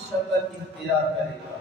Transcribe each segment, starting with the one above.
کی شکل اختیار کرے گا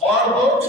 اور وہ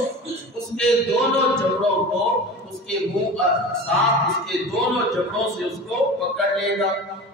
اس کے دونوں جبڑوں کو اس کے منہ پر سانپ اس کے دونوں جبڑوں سے اس کو پکڑ لے گا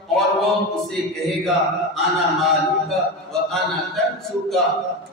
اور وہ اسے کہے گا انا مالک و انا کنزک،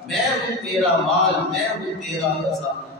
میں ہوں تیرا مال، میں ہوں تیرا خزانہ۔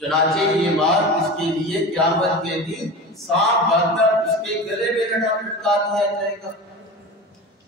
چنانچہ یہ مال اس کے لیے قیامت کے دن سانپ بن کر اس کے گلے میں لٹکا دیا جائے گا۔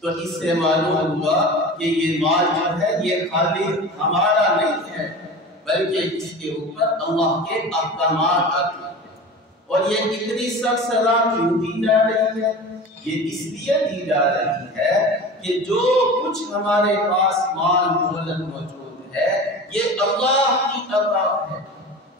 تو اس سے معلوم ہوا کہ یہ مال جو ہے یہ خالی ہمارا نہیں ہے، بلکہ اس کے اوپر اللہ کے احکامات آتے ہیں۔ اور یہ اتنی سخت سزا کیوں دی جا رہی ہے؟ یہ اس لیے دی جا رہی ہے کہ جو کچھ ہمارے پاس مال دولت موجود ہے یہ اللہ کی عطا ہے،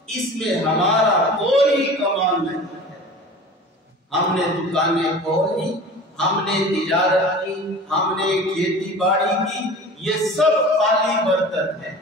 اس میں ہمارا کوئی کمال نہیں ہے۔ ہم نے دکانیں کھولی، ہم نے تجارت کی، ہم نے کھیتی باڑی کی، یہ سب خالی برتن ہے،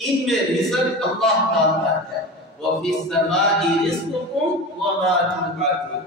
ان میں رزق اللہ ڈالتا ہے۔ وَفِي السَّمَاءِ رِزْقُكُمْ وَمَا تُوعَدُونَ،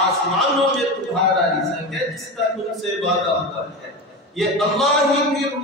آسمانوں میں تمہارا رزق ہے جس کا تم سے وعدہ ہوا ہے۔ یہ اللہ ہی پھر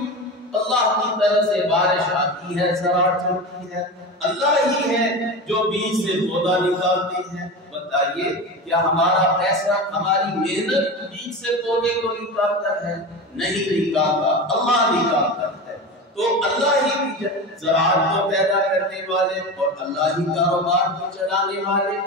اللہ کی طرف سے بارش آتی ہے، زراعت چلتی ہے، اللہ ہی ہے جو بیج سے پودا نکالتے ہیں۔ بتائیے کیا ہمارا پیسہ، ہماری محنت بیج سے پودے کو نکالتا ہے؟ نہیں نکالتا، اللہ نکالتا ہے۔ تو اللہ ہی زراعت کو پیدا کرنے والے اور اللہ ہی کاروبار کو چلانے والے۔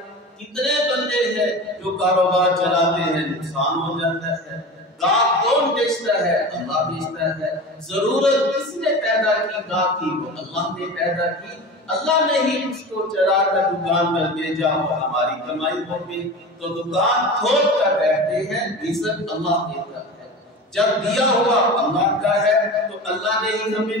کتنے بندے ہیں جو کاروبار چلاتے ہیں نقصان ہو جاتا ہے، گاہ کون بیچتا ہے؟ اللہ بیچتا ہے۔ ضرورت کس نے پیدا کی گاہ کی؟ وہ اللہ نے پیدا کی، اللہ نے ہی اس کو چلا کر دکان پر بھیجا اور ہماری کمائی ہو گئی۔ تو دکان کھول کر بیٹھتے ہیں، رزق اللہ دیتا ہے، جب دیا ہوا اللہ کا ہے تو اللہ نے ہی ہمیں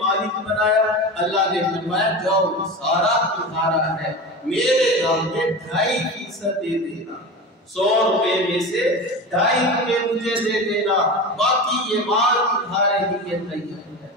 مالک بنایا۔ اللہ نے فرمایا جاؤ سارا تمہارا ہے، میرے نام میں 2.5% دے دینا، 100 روپے میں سے 2.5 روپے مجھے دے دینا، باقی یہ مال تمہارے لیے تیار ہے۔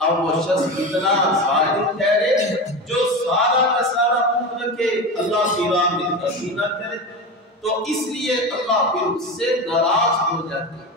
اب وہ شخص اتنا ظالم ٹھہرے جو سارا کا سارا خود رکھے، اللہ کی راہ میں خرچ نہ کرے، تو اس لیے اللہ پھر اس سے ناراض ہو جاتا ہے۔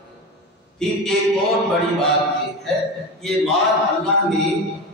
پھر ایک اور بڑی بات یہ ہے، یہ مال اللہ نے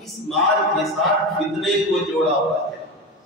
اس مال کے ساتھ فتنے کو جوڑا ہوا ہے۔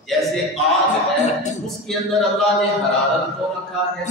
جیسے آگ ہے، اس کے اندر اللہ نے حرارت کو رکھا ہے،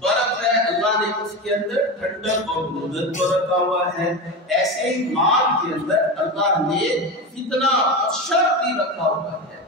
برف ہے، اللہ نے اس کے اندر ٹھنڈک اور برودت کو رکھا ہوا ہے، ایسے ہی مال کے اندر اللہ نے فتنہ اور شر بھی رکھا ہوا ہے۔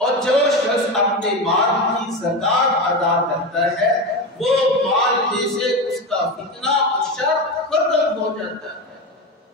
اور جو شخص اپنے مال کی زکات ادا کرتا ہے وہ مال میں سے اس کا فتنہ اور شر ختم ہو جاتا ہے۔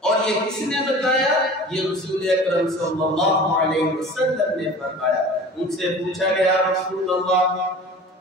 اور یہ کس نے بتایا؟ یہ رسول اکرم صلی اللہ علیہ وسلم نے فرمایا۔ ان سے پوچھا گیا رسول اللہ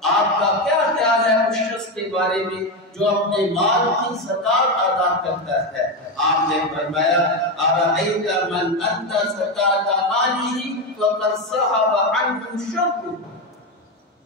آپ کا کیا خیال ہے اس شخص کے بارے میں جو اپنے مال کی زکات ادا کرتا ہے؟ آپ نے فرمایا ارأیت من ادى زکات ماله فقد ذهب عنه شره،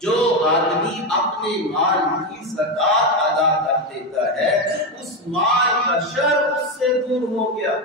جو آدمی اپنے مال کی زکات ادا کر دیتا ہے اس مال کا شر اس سے دور ہو گیا۔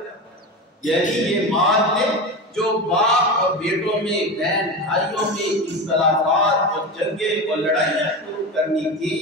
یعنی یہ مال نے جو باپ اور بیٹوں میں، بہن بھائیوں میں اختلافات اور جنگیں اور لڑائیاں شروع کرنی تھی،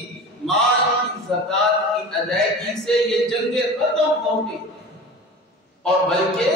مال کی زکات کی ادائیگی سے یہ جنگیں ختم ہو گئی، اور بلکہ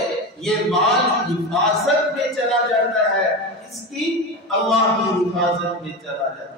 یہ مال حفاظت میں چلا جاتا ہے، اس کی اللہ کی حفاظت میں چلا جاتا ہے۔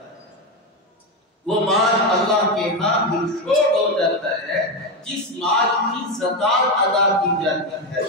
وہ مال اللہ کے ہاں بھی شور ہو جاتا ہے جس مال کی زکات ادا کی جاتی ہے۔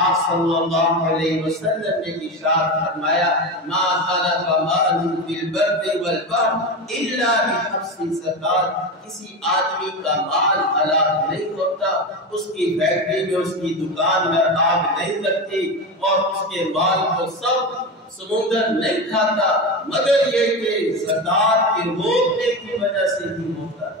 آپ صلی اللہ علیہ وسلم نے ارشاد فرمایا ما خلق مال فی البر والبحر الا بحبس الزکات، کسی آدمی کا مال ہلاک نہیں ہوتا، اس کی فیکٹری میں، اس کی دکان میں آگ نہیں لگتی اور اس کے مال کو سب سمندر نہیں کھاتا، مگر یہ کہ زکات کے روکنے کی وجہ سے ہی ہوتا ہے۔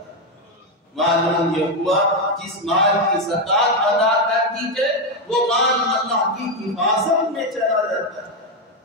معلوم یہ ہوا جس مال کی زکات ادا کر دی جائے وہ مال اللہ کی حفاظت میں چلا جاتا ہے۔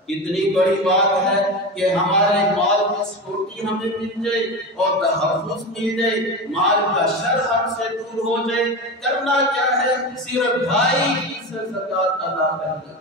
اتنی بڑی بات ہے کہ ہمارے مال کی سکیورٹی ہمیں مل جائے اور تحفظ مل جائے، مال کا شر ہم سے دور ہو جائے، کرنا کیا ہے؟ صرف 2.5% زکات ادا کرنا ہے۔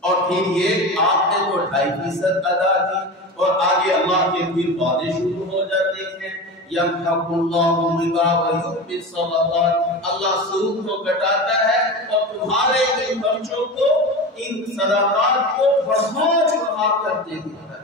اور پھر یہ آپ نے تو 2.5% ادا کی اور آگے اللہ کے پھر وعدے شروع ہو جاتے ہیں، یمحق اللہ الربا ویربی الصدقات، اللہ سود کو گھٹاتا ہے اور تمہارے ان خرچوں کو، ان صدقات کو بڑھا کر دے دیتا ہے۔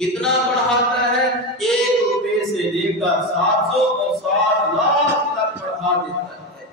کتنا بڑھاتا ہے؟ 1 روپے سے لے کر 700 اور 7 لاکھ تک بڑھا دیتا ہے۔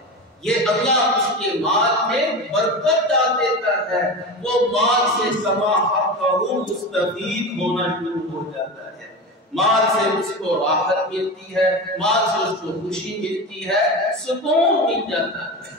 یہ اللہ اس کے مال میں برکت ڈال دیتا ہے، وہ مال سے کما حقہ مستفید ہونا شروع ہو جاتا ہے، مال سے اس کو راحت ملتی ہے، مال سے اس کو خوشی ملتی ہے، سکون مل جاتا ہے۔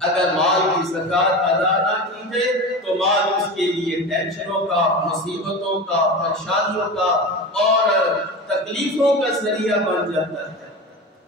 اگر مال کی زکات ادا نہ کی جائے تو مال اس کے لیے ٹینشنوں کا، مصیبتوں کا، پریشانیوں کا اور تکلیفوں کا ذریعہ بن جاتا ہے۔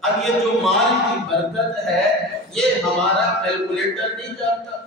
اب یہ جو مال کی برکت ہے یہ ہمارا کیلکولیٹر نہیں جانتا،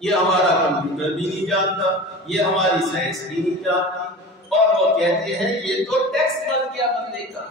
یہ ہمارا کمپیوٹر بھی نہیں جانتا، یہ ہماری سائنس بھی نہیں جانتی، اور وہ کہتے ہیں یہ تو ٹیکس بن گیا بندے کا۔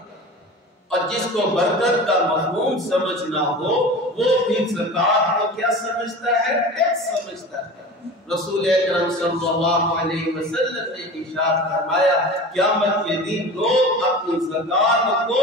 اور جس کو برکت کا مفہوم سمجھنا ہو وہ بھی زکات کو کیا سمجھتا ہے؟ ٹیکس سمجھتا ہے۔ رسول اکرم صلی اللہ علیہ وسلم نے ارشاد فرمایا قیامت کے دن لوگ اپنی زکات کو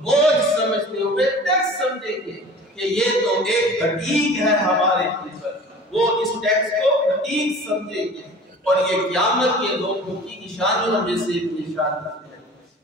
بوجھ سمجھتے ہوئے ٹیکس سمجھیں گے کہ یہ تو ایک حقیق ہے ہمارے اوپر، وہ اس ٹیکس کو حقیق سمجھیں گے، اور یہ قیامت کے لوگوں کی نشانیوں میں سے ایک نشانی ہے۔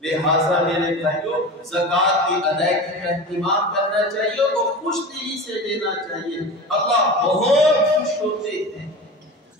لہٰذا میرے بھائیوں زکات کی ادائیگی کا اہتمام کرنا چاہیے اور خوش دلی سے دینا چاہیے، اللہ بہت خوش ہوتے ہیں۔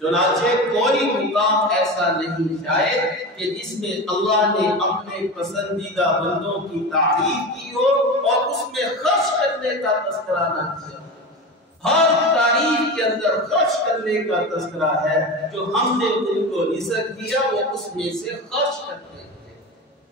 چنانچہ کوئی مقام ایسا نہیں شاید کہ جس میں اللہ نے اپنے پسندیدہ بندوں کی تعریف کی ہو اور اس میں خرچ کرنے کا تذکرہ نہ کیا۔ ہر تعریف کے اندر خرچ کرنے کا تذکرہ ہے، جو ہم نے ان کو رزق دیا وہ اس میں سے خرچ کرتے ہیں۔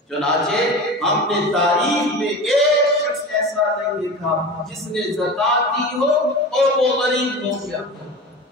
چنانچہ ہم نے تاریخ میں ایک شخص ایسا نہیں دیکھا جس نے زکات دی ہو اور وہ غریب ہو گیا،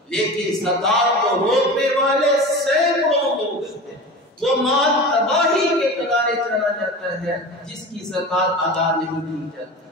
لیکن زکات کو روکنے والے سینکڑوں لوگ ہیں، وہ مال تباہی کے کنارے چلا جاتا ہے جس کی زکات ادا نہیں کی جاتی۔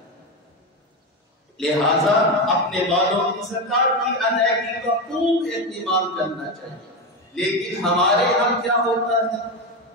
لہذا اپنے مالوں کی زکات کی ادائیگی کا خوب اہتمام کرنا چاہیے۔ لیکن ہمارے ہاں کیا ہوتا ہے؟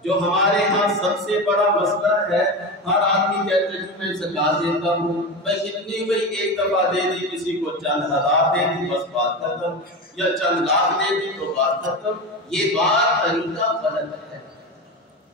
جو ہمارے ہاں سب سے بڑا مسئلہ ہے، ہر آدمی کہتے ہیں میں زکات دیتا ہوں، میں کتنی بھئی ایک دفعہ دے دی، کسی کو چند ہزار دے دی بس بات ختم، یا چند لاکھ دے دی تو بات ختم۔ یہ بات طریقہ غلط ہے۔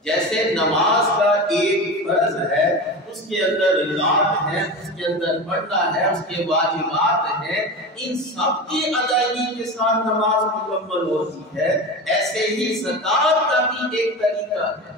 جیسے نماز کا ایک فرض ہے، اس کے اندر رکعات ہے، اس کے اندر پڑھنا ہے، اس کے واجبات ہیں، ان سب کی ادائیگی کے ساتھ نماز مکمل ہوتی ہے، ایسے ہی زکات کا بھی ایک طریقہ ہے۔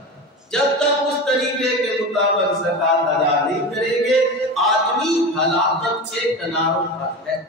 جب تک اس طریقے کے مطابق زکات ادا نہیں کریں گے آدمی ہلاکت کے کناروں پر ہے۔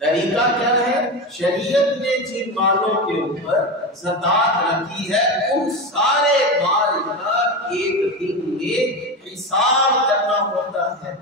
طریقہ کیا ہے؟ شریعت نے جن مالوں کے اوپر زکات رکھی ہے ان سارے مال کا ایک دن میں حساب کرنا ہوتا ہے۔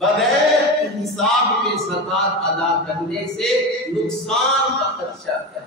بغیر حساب کے زکات ادا کرنے سے نقصان کا خدشہ ہے۔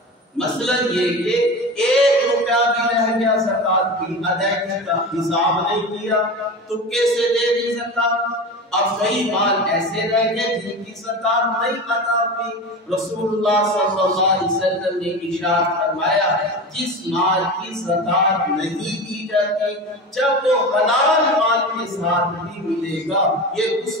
مثلا یہ کہ 1 روپیہ بھی رہ گیا زکات کی ادائیگی کا حساب نہیں کیا، تکے سے دے دی زکات۔ اب کئی مال ایسے رہ گئے جن کی زکات نہیں ادا ہوئی۔ رسول اللہ صلی اللہ علیہ وسلم نے ارشاد فرمایا جس مال کی زکات نہیں دی جاتی جب وہ حلال مال کے ساتھ بھی ملے گا یہ اس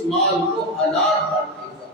مال کو حلال کر دے گا۔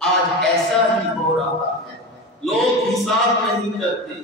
آج ایسا ہی ہو رہا ہے، لوگ حساب نہیں کرتے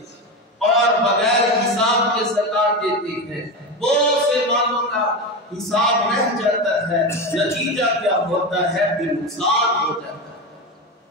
اور بغیر حساب کے زکات دیتے ہیں، بہت سے مالوں کا حساب رہ جاتا ہے، نتیجہ کیا ہوتا ہے؟ بھی نقصان ہو جاتا ہے۔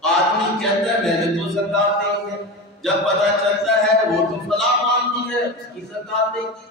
آدمی کہتا ہے میں نے تو زکات دی ہے، جب پتہ چلتا ہے وہ تو فلاں مال دی ہے اس کی زکات نہیں دی۔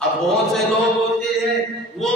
اب بہت سے لوگ ہوتے ہیں وہ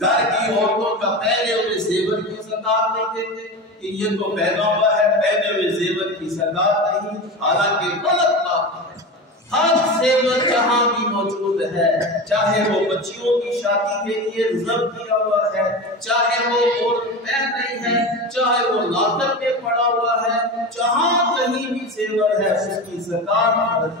گھر کی عورتوں کا پہنے ہوئے زیور کی زکات نہیں دیتے کہ یہ تو پہنا ہوا ہے، پہنے ہوئے زیور کی زکات نہیں، حالانکہ غلط بات ہے۔ ہر زیور جہاں بھی موجود ہے، چاہے وہ بچیوں کی شادی کے لیے ریزرو کیا ہوا ہے، چاہے وہ عورت پہن رہی ہے، چاہے وہ لاکر میں پڑا ہوا ہے، جہاں کہیں بھی زیور ہے اس کی زکات فرض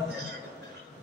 ہے۔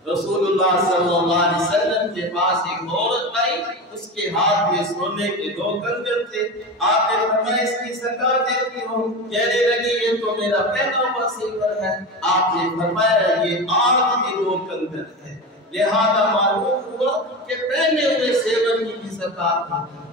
رسول اللہ صلی اللہ علیہ وسلم کے پاس ایک عورت آئی، اس کے ہاتھ میں سونے کے 2 کنگن تھے، آپ نے فرمایا اس کی زکات دیتی ہو؟ کہنے لگی یہ تو میرا پہنا ہوا زیور ہے۔ آپ نے فرمایا یہ آگ کے 2 کنگن ہیں، لہذا معلوم ہوا کہ پہنے ہوئے زیور کی بھی زکات ہوتی ہے۔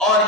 اور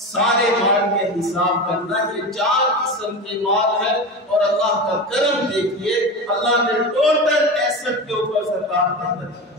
سارے مال کے حساب کرنا. یہ 4 قسم کے مال ہے اور اللہ کا کرم دیکھیے اللہ نے ٹوٹل ایسٹ کے اوپر زکات نہیں رکھی.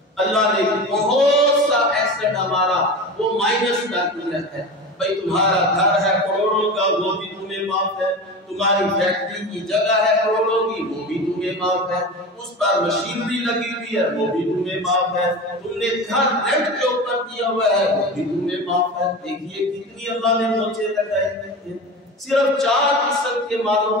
اللہ نے بہت سا ایسٹ ہمارا وہ مائنس کر دیا ہے. بھائی تمہارا گھر ہے کروڑوں کا وہ بھی تمہیں معاف ہے, تمہاری فیکٹری کی جگہ ہے کروڑوں کی وہ بھی تمہیں معاف ہے, اس پر مشینری لگی ہوئی ہے وہ بھی تمہیں معاف ہے, تم نے گھر رینٹ کے اوپر دیا ہوا ہے وہ بھی تمہیں معاف ہے. دیکھیے کتنی اللہ نے موجے لگائی ہیں. صرف 4 قسم کے مالوں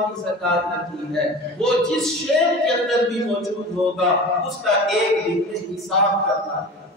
کی زکات رکھی ہے. وہ جس شے کے اندر بھی موجود ہوگا اس کا ایک دن میں حساب کرنا ہے.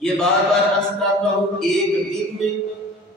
یہ بار بار عرض کرتا ہوں ایک دن میں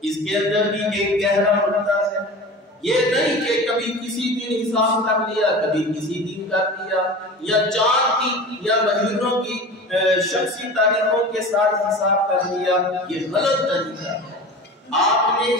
اس کے اندر بھی ایک گہرا ہوتا ہے. یہ نہیں کہ کبھی کسی دن حساب کر لیا کبھی کسی دن کر لیا یا چاند کی یا مہینوں کی شخصی تاریخوں کے ساتھ حساب کر لیا. یہ غلط طریقہ ہے. آپ نے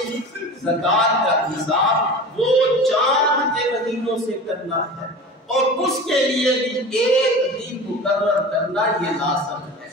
زکات کا حساب وہ چاند کے مہینوں سے کرنا ہے اور اس کے لیے بھی ایک دن مقرر کرنا یہ لازم ہے.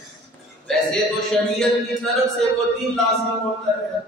ویسے تو شریعت کی طرف سے وہ دن لازم ہوتا ہے.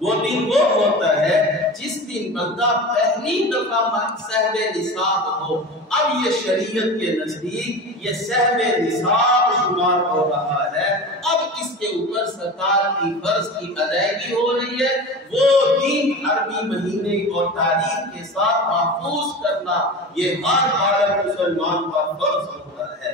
وہ دن وہ ہوتا ہے جس دن بندہ پہلی دفعہ صاحب نصاب ہو. اب یہ شریعت کے نزدیک یہ صاحب نصاب شمار ہو رہا ہے. اب اس کے اوپر زکات کی فرض کی ادائیگی ہو رہی ہے. وہ دن عربی مہینے اور تاریخ کے ساتھ محفوظ کرنا یہ ہر عالم مسلمان کا فرض ہوتا ہے,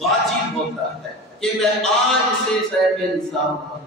واجب ہوتا ہے کہ میں آج سے صاحب نصاب ہوں.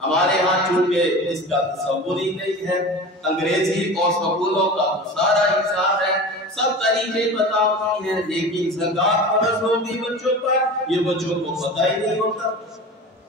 ہمارے ہاں چونکہ اس کا تصور ہی نہیں ہے, انگریزی اور سکولوں کا سارا حساب ہے, سب طریقے پتہ ہوتی ہیں, لیکن زکات فرض ہوگی بچوں پر یہ بچوں کو پتہ ہی نہیں ہوتا.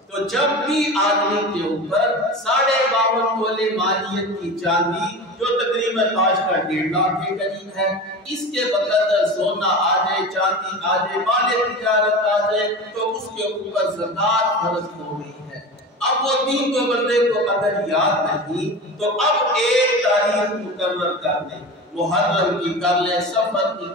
تو جب بھی آدمی کے اوپر 52.5 تولے مالیت کی چاندی جو تقریباً آج کا 1.5 لاکھ کے قریب ہے, اس کے بقدر سونا آ جائے, چاندی آ جائے, مال تجارت آ جائے تو اس کے اوپر زکات فرض ہو گئی ہے. اب وہ دین کو بندے کو اگر یاد نہیں تو اب ایک تاریخ مقرر کر دیں, محرم کی کر لے, سفر کی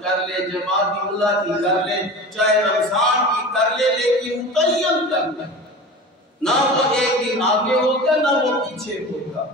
کر لے, جمادی الاولیٰ کی کر لے, چاہے رمضان کی کر لے, لیکن متعین کر لے. نہ وہ ایک دن آگے ہوگا نہ وہ پیچھے ہوگا.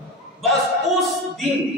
بس اس دن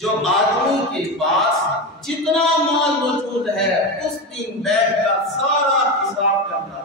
جو آدمی کے پاس جتنا مال موجود ہے اس دن بیٹھ کر سارا حساب کرنا.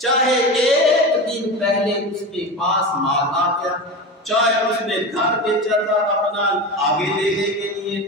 چاہے ایک دن پہلے اس کے پاس مال آ گیا, چاہے اس نے گھر بیچا تھا اپنا آگے لینے کے لیے,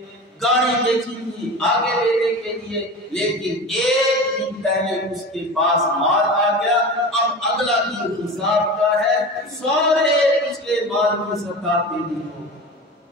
گاڑی بیچی تھی آگے لینے کے لیے, لیکن ایک دن پہلے اس کے پاس مال آ گیا. اب اگلا دن حساب کا ہے, سارے پچھلے مال کی زکات دینی ہو.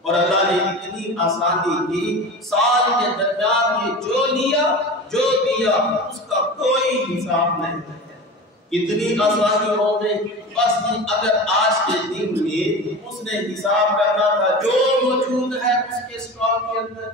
اور اللہ نے اتنی آسانی دی, سال کے درمیان میں جو لیا جو دیا اس کا کوئی حساب نہیں ہے. اتنی آسانی ہو گئی. بس اگر آج کے دن میں اس نے حساب کرنا تھا جو موجود ہے اس کے اسٹاک کے اندر,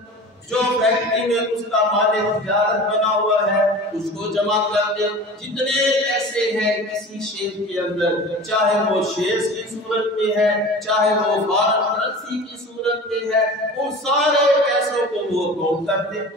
جو فیکٹری میں اس کا مال تجارت بنا ہوا ہے اس کو جمع کر دے. جتنے پیسے ہیں کسی شیئر کے اندر, چاہے وہ شیئرز کی صورت میں ہے چاہے وہ فارن کرنسی کی صورت میں ہے, ان سارے پیسوں کو وہ کاؤنٹ کر دے.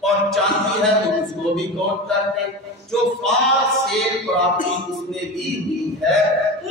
اور چاندی ہے تو اس کو بھی کاؤنٹ کر دے. جو فار سیل پراپرٹی اس نے دی ہوئی ہے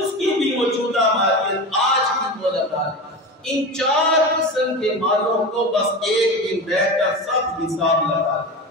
اس کی بھی موجودہ مالیت آج کی وہ لگا دے. ان 4 قسم کے مالوں کو بس ایک دن بیٹھ کر سب حساب لگا دے.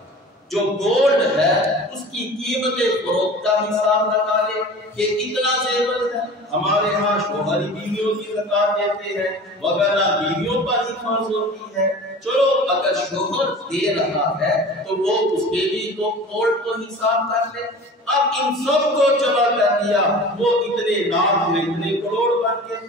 جو گولڈ ہے اس کی قیمت فروخت کا حساب لگا لے کہ اتنا زیور ہے. ہمارے ہاں شوہر بیویوں کی زکات دیتے ہیں وغیرہ, بیویوں پر ہی فرض ہوتی ہے. چلو اگر شوہر دے رہا ہے تو وہ اس کے بھی تو گولڈ کو حساب کر لے. اب ان سب کو جمع کر دیا, وہ اتنے لاکھ میں اتنے کروڑ بن گئے.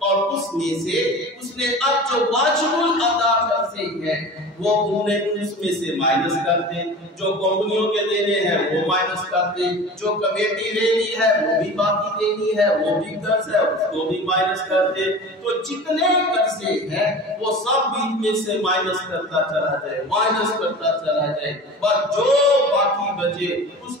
اور اس میں سے اس نے اب جو واجب الادا قرضے ہیں وہ انہیں اس میں سے مائنس کر دیں, جو کمپنیوں کے دینے ہیں وہ مائنس کر دیں, جو کمیٹی لینی ہے وہ بھی باقی دینی ہے وہ بھی قرض ہے اس کو بھی مائنس کر دے. تو جتنے قرضے ہیں وہ سب بیچ میں سے مائنس کرتا چلا جائے, مائنس کرتا چلا جائے, بس جو باقی بچے اس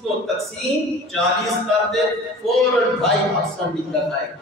کو تقسیم 40 کر دے, فوراً 2.5% نکل آئے.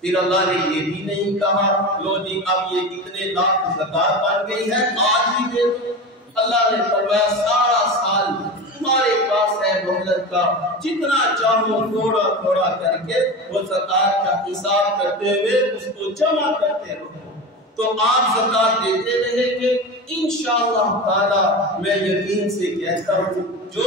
پھر اللہ نے یہ بھی نہیں کہا لو جی اب یہ کتنے لاکھ زکات بن گئی ہے آج ہی دے دو. اللہ نے فرمایا سارا سال تمہارے پاس ہے مہلت کا, جتنا چاہو تھوڑا تھوڑا کر کے وہ زکات کا حساب کرتے ہوئے اس کو جمع کرتے رہو. تو آپ زکات دیتے رہیں گے انشاءاللہ تعالی میں یقین سے کہتا ہوں جو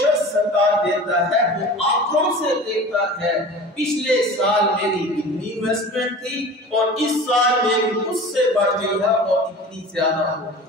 شخص زکات دیتا ہے وہ آنکھوں سے دیتا ہے پچھلے سال میری اتنی انویسٹمنٹ تھی اور اس سال میری اس سے بڑھ گئی ہے اور اتنی زیادہ ہو گئی.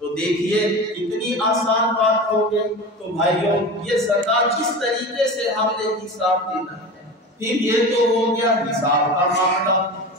تو دیکھیے کتنی آسان بات ہو گئی. تو بھائیوں یہ زکات کس طریقے سے ہم نے حساب دینا ہے. پھر یہ تو ہو گیا حساب کا معاملہ.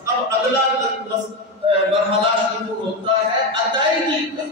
اب اگلا مرحلہ شروع ہوتا ہے ادائیگی کا.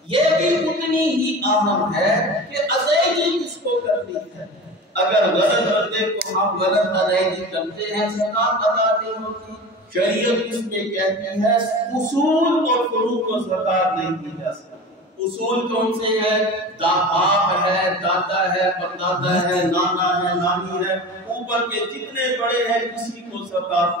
یہ بھی اتنی ہی اہم ہے کہ ادائیگی کس کو کرنی ہے. اگر غلط بندے کو ہم غلط ادائیگی کرتے ہیں زکات ادا نہیں ہوتی. شریعت اس میں کہتی ہے اصول اور فروع کو زکات نہیں دی جا سکتی. اصول کون سے ہیں؟ باپ ہے، دادا ہے، پردادا ہے، نانا ہے، نانی ہے، اوپر کے جتنے بڑے ہیں کسی کو زکات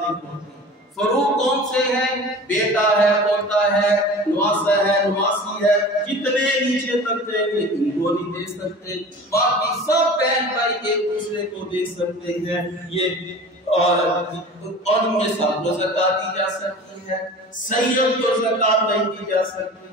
نہیں ہوتی. فروع کون سے ہیں؟ بیٹا ہے، پوتا ہے، نواسا ہے، نواسی ہے، جتنے نیچے تک جائیں گے ان کو نہیں دے سکتے. باقی سب بہن بھائی ایک دوسرے کو دے سکتے ہیں. یہ اور ان میں سب کو زکات دی جا سکتی ہے. سید کو زکات نہیں دی جا سکتی.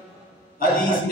حدیث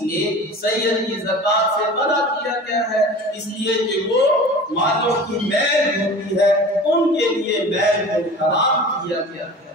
میں سید کی زکات سے منع کیا گیا ہے اس لیے کہ وہ مالوں کی میل ہوتی ہے ان کے لیے میل کو حرام کیا گیا ہے.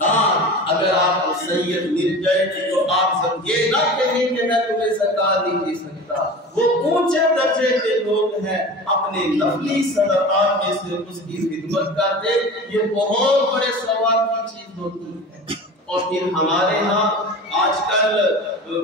ہاں اگر آپ کو سید مل جائے تو آپ یہ نہ کہیں کہ میں تمہیں زکات نہیں دے سکتا. وہ اونچے درجے کے لوگ ہیں اپنے نفلی صدقات میں سے اس کی خدمت کرتے. یہ بہت بڑے ثواب کی چیز ہوتی ہے. اور پھر ہمارے ہاں آج کل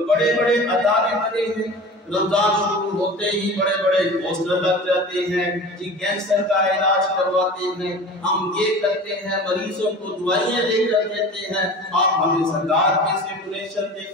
بڑے بڑے ادارے بنے ہیں. رمضان شروع ہوتے ہی بڑے بڑے پوسٹر لگ جاتے ہیں جی کینسر کا علاج کرواتے ہیں، ہم یہ کرتے ہیں، مریضوں کو دوائیاں دے کر دیتے ہیں، آپ ہمیں زکات میں سے ڈونیشن دیں.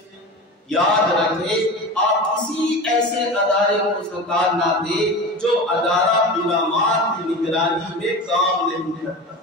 یاد رکھیں آپ کسی ایسے ادارے کو زکات نہ دیں جو ادارہ علماء کی نگرانی میں کام نہیں کرتا.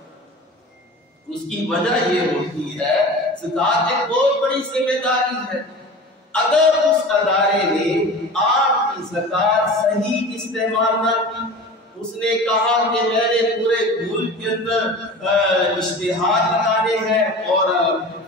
اس کی وجہ یہ ہوتی ہے زکات ایک بہت بڑی ذمہ داری ہے. اگر اس ادارے نے آپ کی زکات صحیح استعمال نہ کی، اس نے کہا کہ میں نے پورے ملک کے اندر اشتہار لگانے ہیں اور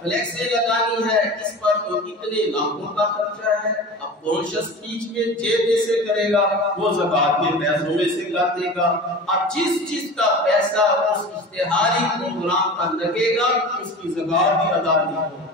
فلیکسیں لگانی ہے، اس پر تو اتنے لاکھوں کا خرچہ ہے. اب کون شخص بیچ میں جیب سے کرے گا؟ وہ زکات کے پیسوں میں سے کر دے گا. اب جس چیز کا پیسہ اس اشتہاری پروگرام پر لگے گا اس کی زکات بھی ادا نہیں ہوگی.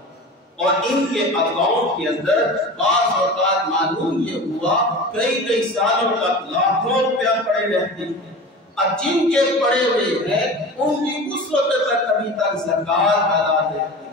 اور ان کے اکاؤنٹ کے اندر بعض اوقات معلوم یہ ہوا کئی سالوں تک لاکھوں روپیہ پڑے رہتے ہیں. اب جن کے پڑے ہوئے ہیں ان کی اس وقت تک ابھی تک زکات ادا نہیں ہوئی.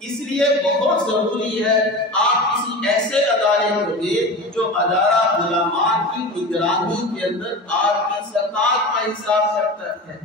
اس لیے بہت ضروری ہے آپ کسی ایسے ادارے کو دیں جو ادارہ علماء کی نگرانی کے اندر آپ کی زکات کا حساب کرتا ہے.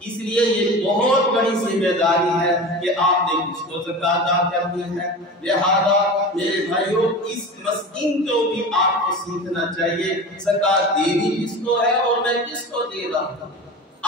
اس لیے یہ بہت بڑی ذمہ داری ہے کہ آپ نے کس کو زکات ادا کرنی ہے. لہذا میرے بھائیوں اس مسئلے کو بھی آپ کو سیکھنا چاہیے. زکات دینی کس کو ہے اور میں کس کو دے رہا ہوں.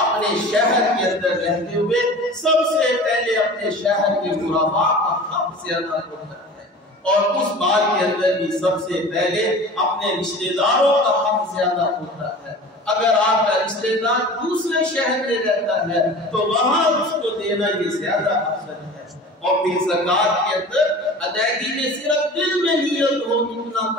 اپنے شہر کے اندر رہتے ہوئے سب سے پہلے اپنے شہر کے غرباء کا حق زیادہ ہوتا ہے اور اس بات کے اندر بھی سب سے پہلے اپنے رشتہ داروں کا حق زیادہ ہوتا ہے. اگر آپ کا رشتہ دار دوسرے شہر میں رہتا ہے تو وہاں اس کو دینا یہ زیادہ افضل ہے. اور پھر زکات کے اندر ادائیگی میں صرف دل میں نیت ہو اتنا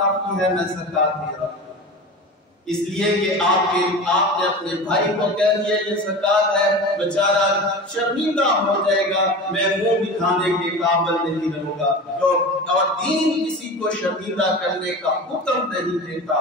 کافی ہے میں زکات دے رہا ہوں. اس لیے کہ آپ نے اپنے بھائی کو کہہ دیا یہ زکات ہے، بیچارہ شرمندہ ہو جائے گا، میں منہ دکھانے کے قابل نہیں رہوں گا. اور دین کسی کو شرمندہ کرنے کا حکم نہیں دیتا.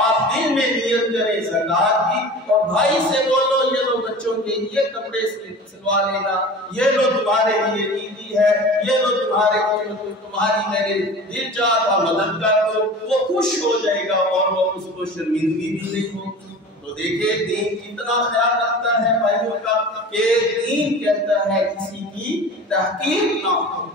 آپ دل میں نیت کریں زکات کی اور بھائی سے بولو یہ لو بچوں کے لیے کپڑے سلوا لینا، یہ لو تمہارے لیے عیدی ہے، یہ لو تمہاری میرے دل چاہتا مدد کر دو. وہ خوش ہو جائے گا اور وہ اس کو شرمندگی بھی نہیں ہوگی. تو دیکھیں دین کتنا خیال رکھتا ہے بھائیوں کا کہ دین کہتا ہے کسی کی تحقیر نہ ہو.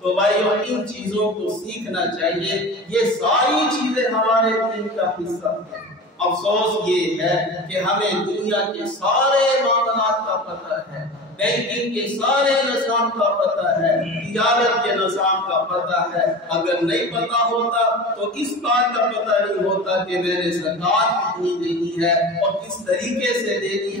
تو بھائیوں ان چیزوں کو سیکھنا چاہیے. یہ ساری چیزیں ہمارے دین کا حصہ ہیں. افسوس یہ ہے کہ ہمیں دنیا کے سارے معاملات کا پتہ ہے، بینکنگ کے سارے نظام کا پتہ ہے، تجارت کے نظام کا پتہ ہے. اگر نہیں پتہ ہوتا تو اس بات کا پتہ نہیں ہوتا کہ میں نے زکات کتنی دینی ہے اور کس طریقے سے دینی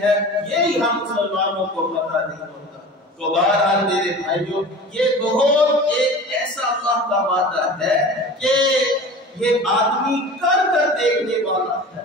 ہے. یہی ہم مسلمانوں کو پتہ نہیں ہوتا. تو بہرحال میرے بھائیوں، یہ بہت ایک ایسا اللہ کا وعدہ ہے کہ یہ آدمی کر دیکھنے والا ہے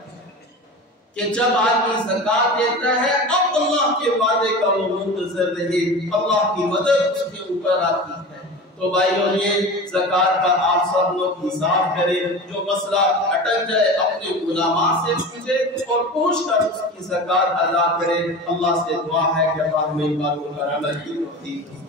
کہ جب آدمی زکات دیتا ہے اب اللہ کے وعدے کا وہ منتظر رہے، اللہ کی مدد اس کے اوپر آتی ہے۔ تو بھائیوں، یہ زکات کا آپ سب لوگ حساب کریں، جو مسئلہ اٹک جائے اپنے علماء سے پوچھے اور پوچھ کر اس کی زکات ادا کریں۔ اللہ سے دعا ہے کہ اللہ ہمیں باتوں پر عمل کی توفیق دے۔